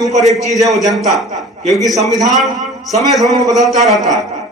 ऊपर एक चीज है वो जनता, क्योंकि संविधान समय समय में बदलता रहता है।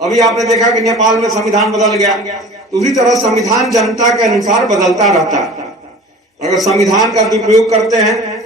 अभी आपने देखा कि नेपाल में संविधान बदल गया, तो उसी तरह संविधान जनता के अनुसार बदलता रहता है। अगर संविधान का दुरुपयोग करते हैं,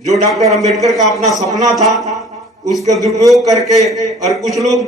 जो डॉक्टर अंबेडकर का अपना सपना था उसका दुरुपयोग करके और कुछ लोग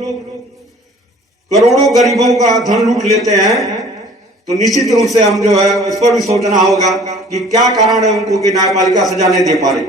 करोड़ों गरीबों का धन लूट लेते हैं, तो निश्चित रूप से हम जो है उस पर भी सोचना होगा कि क्या कारण है उनको कि न्यायपालिका सजा नहीं दे पा रही।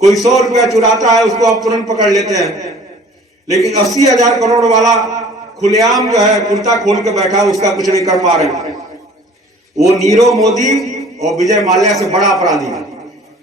कोई 100 रुपया चुराता है, उसको आप तुरंत पकड़ लेते हैं, लेकिन 80,000 करोड़ वाला खुलेआम जो है कुर्ता खोल के बैठा, उसका कुछ नहीं कर पा रहे। वो नीरव मोदी और विजय माल्या से बड़ा अपराधी है,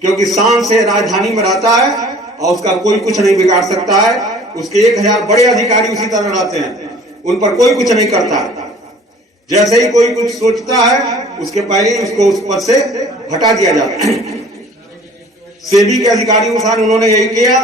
क्योंकि शान से राजधानी में रहता है और उसका कोई कुछ नहीं बिगाड़ सकता है। उसके 1000 बड़े अधिकारी उसी तरह रहते हैं, उन पर कोई कुछ नहीं करता। जैसे ही कोई कुछ सोचता है, उसके पहले ही उसको उस पद से हटा दिया जाता है। सेबी के अधिकारियों के साथ उन्होंने यही किया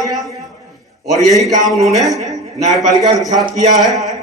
और यही काम उन्होंने न्यायपालिका के साथ किया है।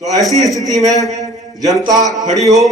तो ऐसी स्थिति में जनता खड़ी हो,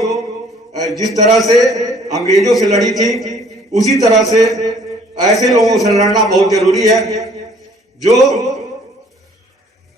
जिस तरह से अंग्रेजों से लड़ी थी उसी तरह से ऐसे लोगों से लड़ना बहुत जरूरी है, जो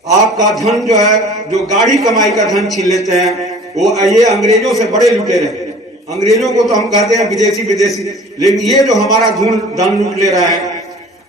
आपका धन जो है, जो गाढ़ी कमाई का धन छीन लेते हैं। वो ये अंग्रेजों से बड़े लुटेरे हैं। अंग्रेजों को तो हम कहते हैं विदेशी विदेशी, लेकिन ये जो हमारा धन लूट ले रहे हैं,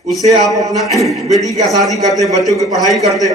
उससे आप अपना बेटी का शादी करते, बच्चों की पढ़ाई करते,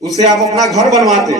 उससे आप अपना घर बनवाते।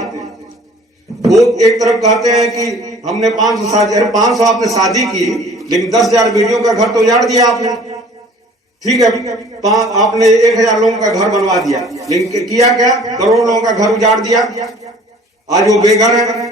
वो एक तरफ कहते हैं कि हमने 500 आपने शादी की, लेकिन 10,000 बेटियों का घर तो उजाड़ दिया आपने। ठीक है, आपने 1000 लोगों का घर बनवा दिया, लेकिन किया क्या? करोड़ों लोगों का घर उजाड़ दिया। आज वो बेघर है,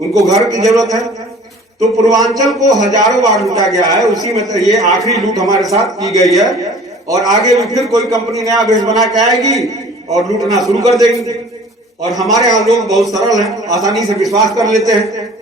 उनको घर की जरूरत है। तो पूर्वांचल को हजारों बार लूटा गया है, उसी में तो ये आखिरी लूट हमारे साथ की गई है, और आगे भी फिर कोई कंपनी नया बेस बना के आएगी और लूटना शुरू कर देगी। और हमारे यहाँ लोग बहुत सरल हैं, आसानी से विश्वास कर लेते हैं।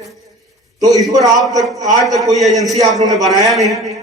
तो इस पर आज तक कोई एजेंसी आप लोगों ने बनाया नहीं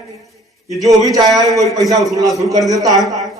कि जो भी चाहे वही पैसा वसूलना शुरू कर देता है।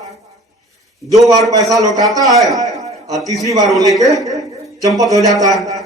2 बार पैसा लौटाता है और तीसरी बार वो लेके चंपत हो जाता है।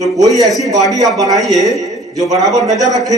तो कोई ऐसी बॉडी आप बनाइए जो बराबर नजर रखे।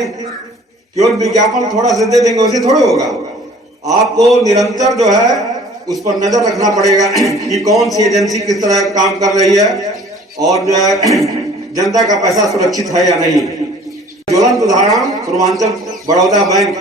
केवल विज्ञापन थोड़ा सा दे देंगे वैसे थोड़े होगा। आपको निरंतर जो है उस पर नजर रखना पड़ेगा कि कौन सी एजेंसी किस तरह काम कर रही है और जो है जनता का पैसा सुरक्षित है या नहीं। ज्वलंत उदाहरण पूर्वांचल बड़ौदा बैंक।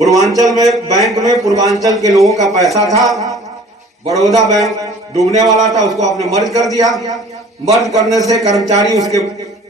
पूर्वांचल में बैंक में पूर्वांचल के लोगों का पैसा था। बड़ौदा बैंक डूबने वाला था, उसको आपने मर्ज कर दिया। मर्ज करने से कर्मचारी उसके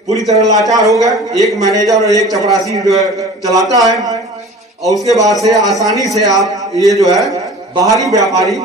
पूरी तरह लाचार हो गए। एक मैनेजर और एक चपरासी जो है चलाता है, और उसके बाद से आसानी से आप ये जो है बाहरी व्यापारी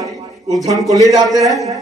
उस धन को ले जाते हैं।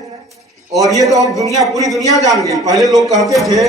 और ये तो अब पूरी दुनिया जान गई। पहले लोग कहते थे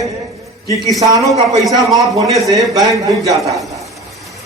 कि किसानों का पैसा माफ होने से बैंक डूब जाता है।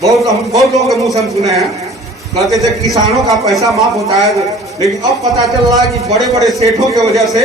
बहुत लोगों के मुंह से हम सुने हैं, कहते थे किसानों का पैसा माफ होता है, लेकिन अब पता चल रहा है कि बड़े बड़े सेठों की वजह से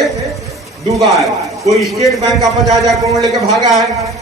डूबा है। कोई स्टेट बैंक का 50,000 करोड़ लेके भागा है,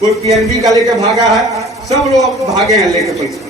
कोई पीएनबी का लेके भागा है, सब लोग भागे हैं लेके पैसा।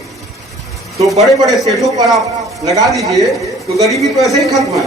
तो बड़े बड़े सेठों पर आप लगा दीजिए तो गरीबी तो ऐसे ही खत्म है,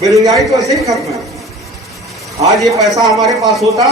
बेरोजगारी तो ऐसे ही खत्म है। आज ये पैसा हमारे पास होता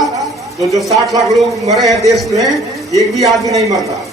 तो जो 60 लाख लोग मरे हैं देश में, एक भी आदमी नहीं मरता,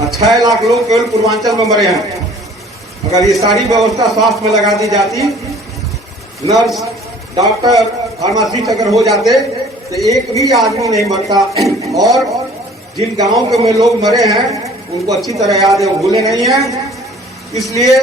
और 6 लाख लोग केवल पूर्वांचल में मरे हैं। अगर ये सारी व्यवस्था स्वास्थ्य में लगा दी जाती, नर्स, डॉक्टर, फार्मासिस्ट अगर हो जाते, तो एक भी आदमी नहीं मरता। और जिन गांव के में लोग मरे हैं उनको अच्छी तरह याद है, वो भूले नहीं है। इसलिए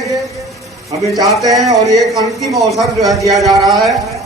हमें चाहते हैं, और एक अंतिम अवसर जो है दिया जा रहा है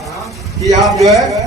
कि आप जो है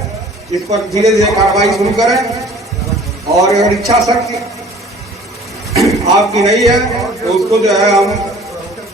इस पर धीरे धीरे कार्रवाई शुरू करें। और अगर इच्छा शक्ति आपकी नहीं है तो उसको जो है हम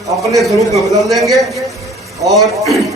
अपने स्वरूप में बदल देंगे। और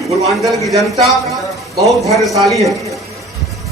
पूर्वांचल की जनता बहुत धैर्यशाली है,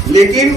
लेकिन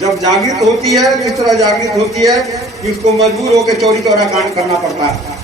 जब जागृत होती है, किस तरह जागृत होती है कि उसको मजबूर होकर चोरी चौरा कांड करना पड़ता है।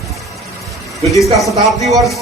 तो जिसका शताब्दी वर्ष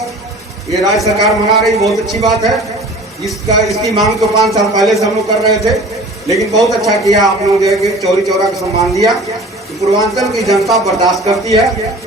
ये राज्य सरकार मना रही, बहुत अच्छी बात है। इसकी मांग तो 5 साल पहले से हम लोग कर रहे थे, लेकिन बहुत अच्छा किया आप लोगों ने चोरी चौरा का सम्मान दिया। तो पूर्वांचल की जनता बर्दाश्त करती है,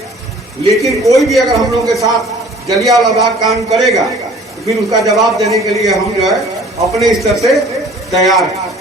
लेकिन कोई भी अगर हम लोगों के साथ जलियांवाला बाग कांड करेगा तो फिर उसका जवाब देने के लिए हम जो है अपने स्तर से तैयार हैं।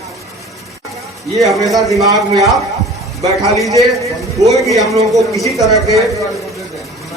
ये हमेशा दिमाग में आप बैठा लीजिए। कोई भी हम लोगों को किसी तरह के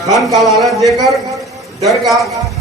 धन का लालच देकर,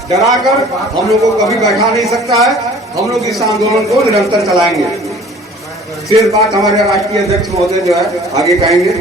डराकर हम लोग को कभी बैठा नहीं सकता है। हम लोग इस आंदोलन को निरंतर चलाएंगे। शेष बात हमारे राष्ट्रीय अध्यक्ष महोदय जो है आगे कहेंगे।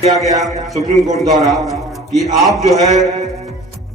किया गया सुप्रीम कोर्ट द्वारा कि आप जो है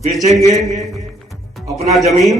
बेचेंगे अपना जमीन,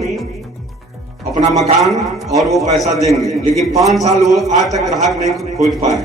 अपना मकान और वो पैसा देंगे, लेकिन 5 साल वो आज तक ग्राहक नहीं खोज पाए।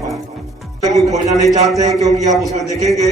क्यों खोजना नहीं चाहते हैं? क्योंकि आप उसमें देखेंगे